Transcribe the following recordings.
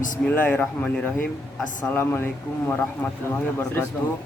Bismillahirrahmanirrahim. Assalamualaikum warahmatullahi wabarakatuh.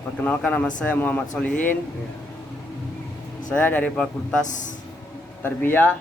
Perkenalkan, nama saya Muhammad Solihin. Saya dari Fakultas Tarbiyah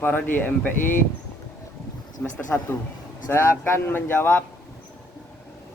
Prodi MPI semester 1. Saya akan menjawab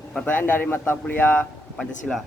pertanyaan dari mata kuliah Pancasila.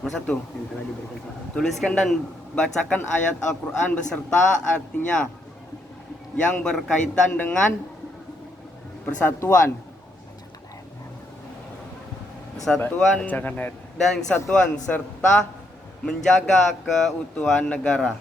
Nomor 1. Tuliskan dan bacakan ayat Al-Quran beserta artinya yang berkaitan dengan persatuan dan kesatuan serta menjaga keutuhan negara,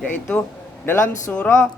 yaitu dalam surah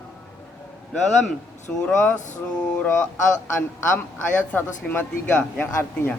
Al-An'am ayat 153 yang artinya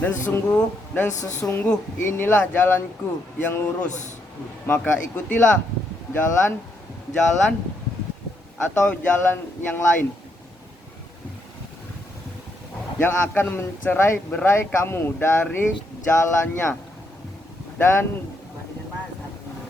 dan sesungguh inilah jalanku yang lurus, maka ikutilah jalan atau jalan yang lain yang akan mencerai-berai kamu dari jalannya, dan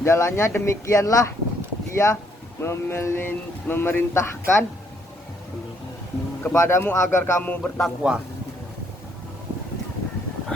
jalannya demikianlah dia memerintahkan kepadamu agar kamu bertakwa.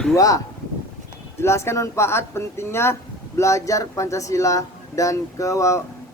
2. Jelaskan manfaat pentingnya belajar Pancasila dan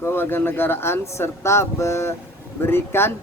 kewarganegaraan serta berikan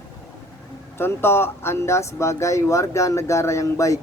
contoh Anda sebagai warga negara yang baik.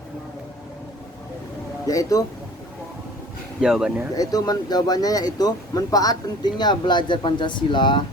Jawabannya yaitu manfaat pentingnya belajar Pancasila.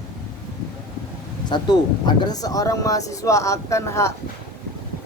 1. Agar seseorang mahasiswa akan hak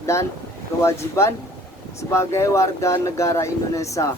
dan kewajiban sebagai warga negara Indonesia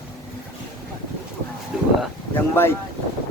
yang baik.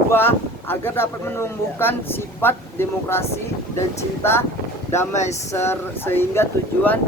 2. Agar dapat menumbuhkan sifat demokrasi dan cinta damai sehingga tujuan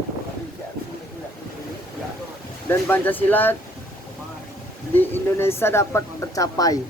dan Pancasila di Indonesia dapat tercapai.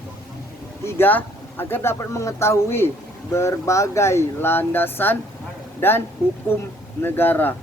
3. Agar dapat mengetahui berbagai landasan dan hukum negara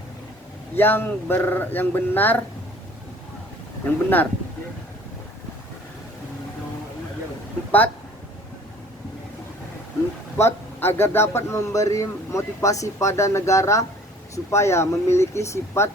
yang benar. 4. Agar dapat memberi motivasi pada negara supaya memiliki sifat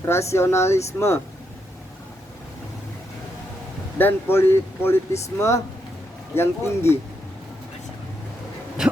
rasionalisme dan politisme yang tinggi. 5.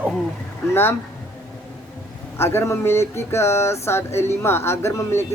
Agar memiliki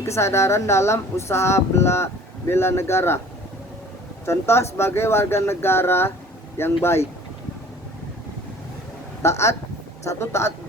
kesadaran dalam usaha bela negara. Contoh sebagai warga negara yang baik. Taat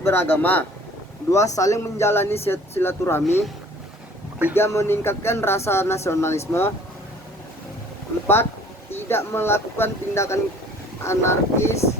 beragama. 2. Saling menjalani silaturahmi. 3. Meningkatkan rasa nasionalisme. 4. Tidak melakukan tindakan anarkis.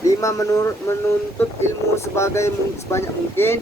5. Menuntut ilmu sebanyak mungkin.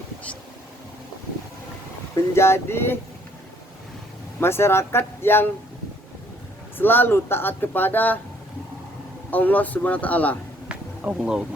Menjadi masyarakat yang selalu taat kepada Allah Subhanahu wa taala. 7.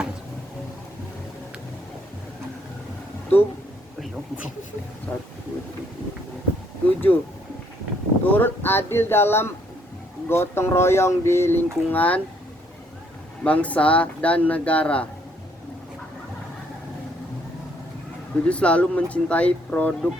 Turut adil dalam gotong royong di lingkungan bangsa dan negara. 7. Selalu mencintai produk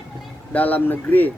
dalam negeri.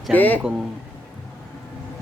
Oke.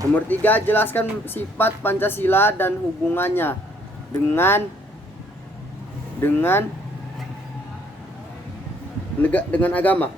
Nomor 3. Jelaskan sifat Pancasila dan hubungannya dengan agama.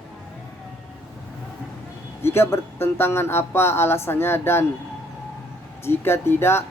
Jika bertentangan apa alasannya, dan jika tidak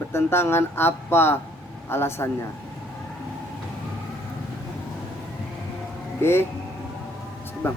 bertentangan apa alasannya. Oke. Bang.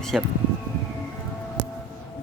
Siap.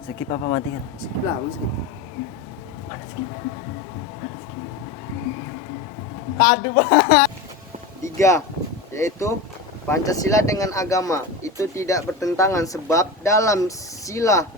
Skip apa matikan? Skip lah, skip. Mana skip? Aduh. 3. Yaitu Pancasila dengan agama itu tidak bertentangan, sebab dalam sila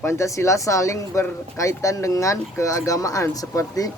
Pancasila saling berkaitan dengan keagamaan, seperti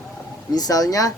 misalnya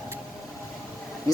1.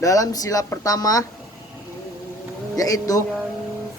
Dalam sila pertama yaitu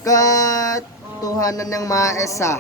ketuhanan yang Maha Esa.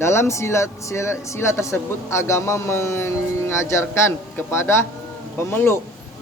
Dalam sila tersebut agama mengajarkan kepada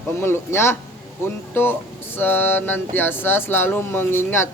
pemeluknya untuk senantiasa selalu mengingat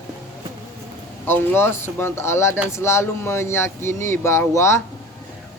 Allah Subhanahu wa taala dan selalu meyakini bahwa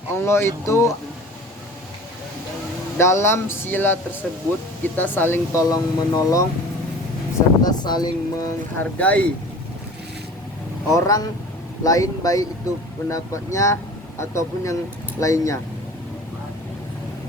Allah itu. Dalam sila tersebut kita saling tolong menolong serta saling menghargai orang lain, baik itu pendapatnya ataupun yang lainnya.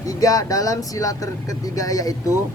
3. Dalam sila ketiga yaitu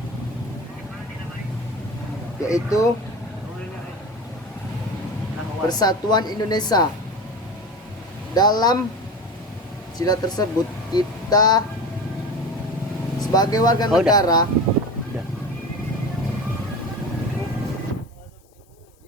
Persatuan Indonesia. Dalam sila tersebut kita sebagai warga negara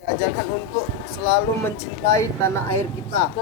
diajarkan untuk selalu mencintai tanah air kita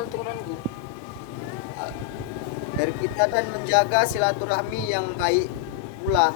dan menjaga silaturahmi yang baik pula.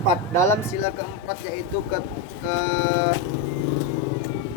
4. Dalam sila keempat yaitu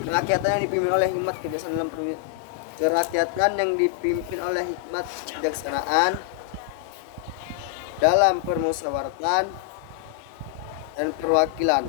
kerakyatan yang dipimpin oleh hikmat kebiasaan dalam kerakyatan yang dipimpin oleh hikmat kebijaksanaan dalam permusyawaratan dan perwakilan.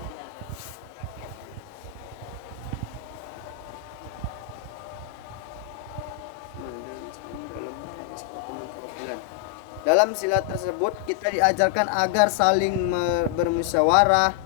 Dalam sila tersebut kita diajarkan agar saling bermusyawarah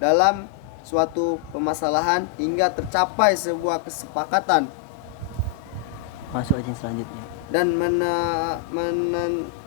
dalam suatu permasalahan hingga tercapai sebuah kesepakatan. Masuk aja selanjutnya. Dan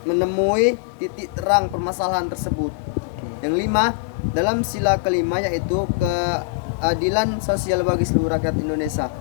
menemui titik terang permasalahan tersebut. Yang 5, dalam sila kelima yaitu keadilan sosial bagi seluruh rakyat Indonesia.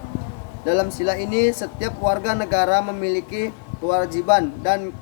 Dalam sila ini setiap warga negara memiliki kewajiban dan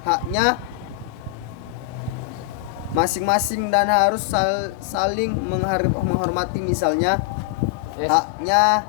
haknya masing-masing dan harus saling menghormati. Misalnya haknya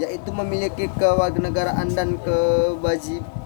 yaitu memiliki kewarganegaraan dan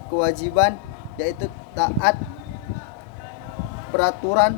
kewajiban yaitu taat peraturan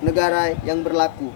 negara yang berlaku.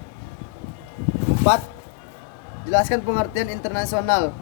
4. Jelaskan pengertian internasional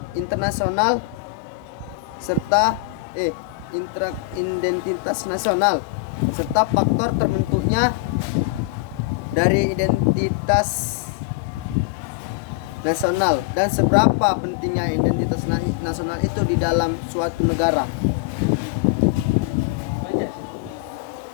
serta identitas nasional serta faktor terbentuknya dari identitas nasional dan seberapa pentingnya identitas nasional itu di dalam suatu negara.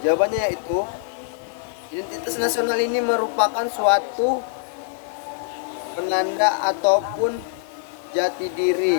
Jawabannya yaitu identitas nasional ini merupakan suatu penanda ataupun jati diri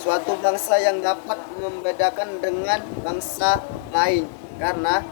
suatu bangsa yang dapat membedakan dengan bangsa lain karena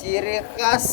ciri khas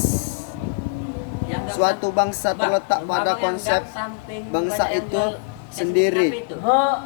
suatu bangsa terletak pada konsep bangsa itu sendiri.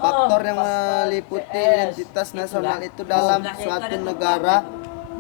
Faktor yang meliputi identitas nasional itu dalam suatu negara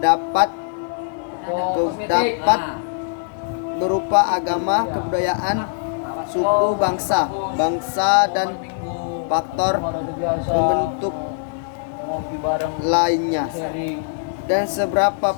dapat berupa agama, kebudayaan, suku, bangsa dan faktor pembentuk lainnya. Dan seberapa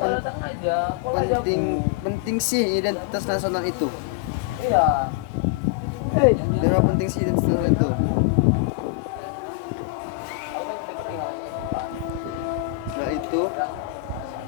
penting sih identitas nasional itu? Seberapa penting sih identitas nasional itu? Nah itu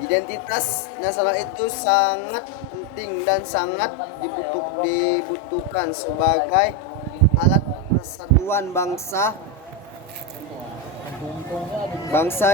identitas nasional itu sangat penting dan sangat dibutuhkan sebagai alat persatuan bangsa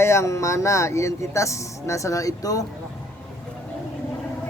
yang mana identitas nasional itu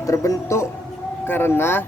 terbentuk karena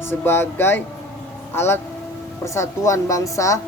sebagai alat persatuan bangsa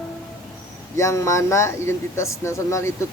yang mana identitas nasional itu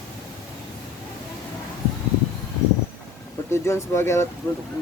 bertujuan sebagai alat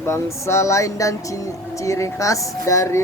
bangsa lain dan ciri khas dari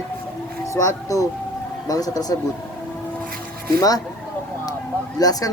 suatu bangsa tersebut. 5. Jelaskan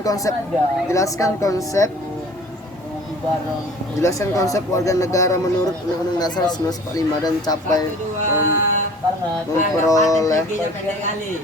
konsep warga negara menurut Undang-Undang Dasar 1945 dan capai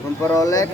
memperoleh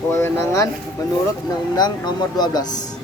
kewenangan menurut Undang-Undang Nomor 12.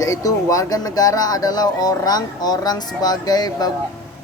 yaitu warga negara adalah orang-orang sebagai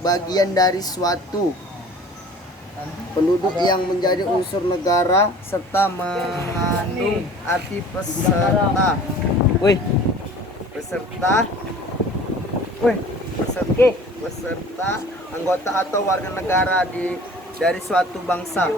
bagian dari suatu penduduk yang menjadi unsur negara serta mengandung arti peserta Wih, peserta anggota atau warga negara dari suatu bangsa.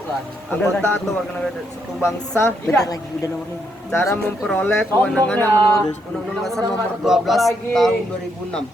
Anggota atau warga negara dari suatu bangsa. bentar lagi udah nomornya. Cara memperoleh kewenangan yang menurut Undang-Undang Dasar Nomor 12 Tahun 2006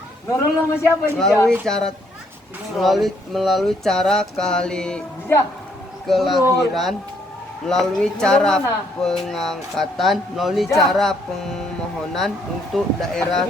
melalui cara kelahiran, melalui cara pengangkatan, melalui cara pemohonan untuk daerah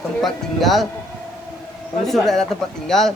tempat tinggal, unsur daerah tempat tinggal,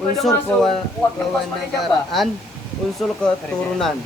unsur kewarganegaraan, unsur keturunan.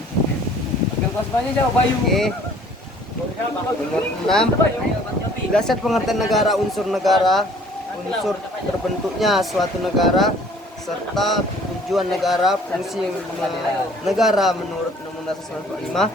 Oke. Nomor 6. Dasar pengertian negara, unsur terbentuknya suatu negara serta tujuan negara, fungsi negara menurut Undang-Undang Dasar 1945.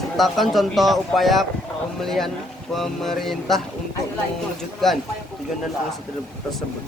Sertakan contoh upaya pemilihan pemerintah untuk mewujudkan tujuan dan fungsi tersebut.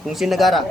Fungsi negara,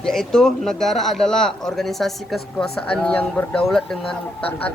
yaitu negara adalah organisasi kekuasaan yang berdaulat dengan taat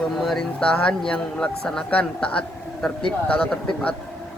pemerintahan yang melaksanakan tata tertib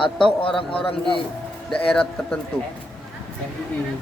atau orang-orang di daerah tertentu.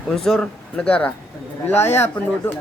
Unsur negara, wilayah penduduk,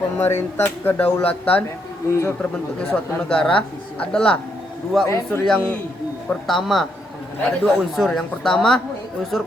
pemerintah, kedaulatan. Unsur terbentuknya suatu negara adalah dua unsur. Yang pertama, ada dua unsur. Yang pertama, unsur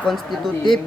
konstitutif.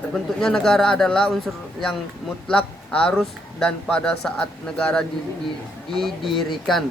Terbentuknya negara adalah unsur yang mutlak, harus, dan pada saat negara didirikan,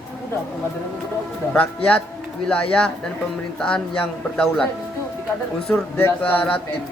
rakyat, wilayah, dan pemerintahan yang berdaulat. Unsur deklaratif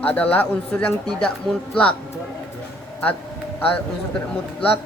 adalah unsur yang tidak mutlak. Unsur tidak mutlak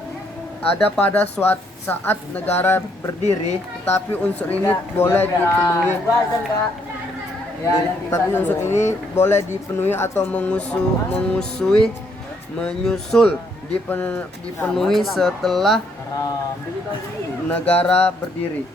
ada pada suatu saat negara berdiri, tetapi unsur ini boleh dipenuhi. Atau dipenuhi setelah negara berdiri.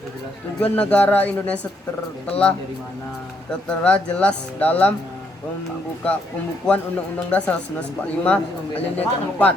Tujuan negara Indonesia telah tertera jelas dalam pembukuan Undang-Undang Dasar 1945 alinea keempat,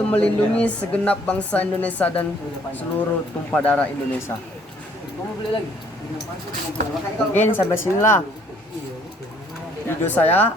melindungi segenap bangsa Indonesia dan seluruh tumpah darah Indonesia. Mungkin sampai sinilah video saya.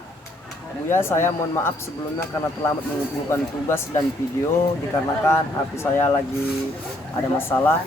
Saya mohon maaf sebelumnya karena terlambat mengumpulkan tugas dan video dikarenakan HP saya lagi ada masalah.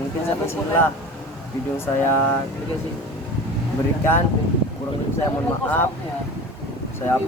Mungkin sampai sinilah video saya berikan. Kurang lebih saya mohon maaf. Saya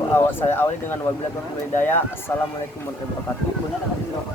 awali dengan wabillahi taufiq wal hidayah. Assalamualaikum warahmatullahi wabarakatuh.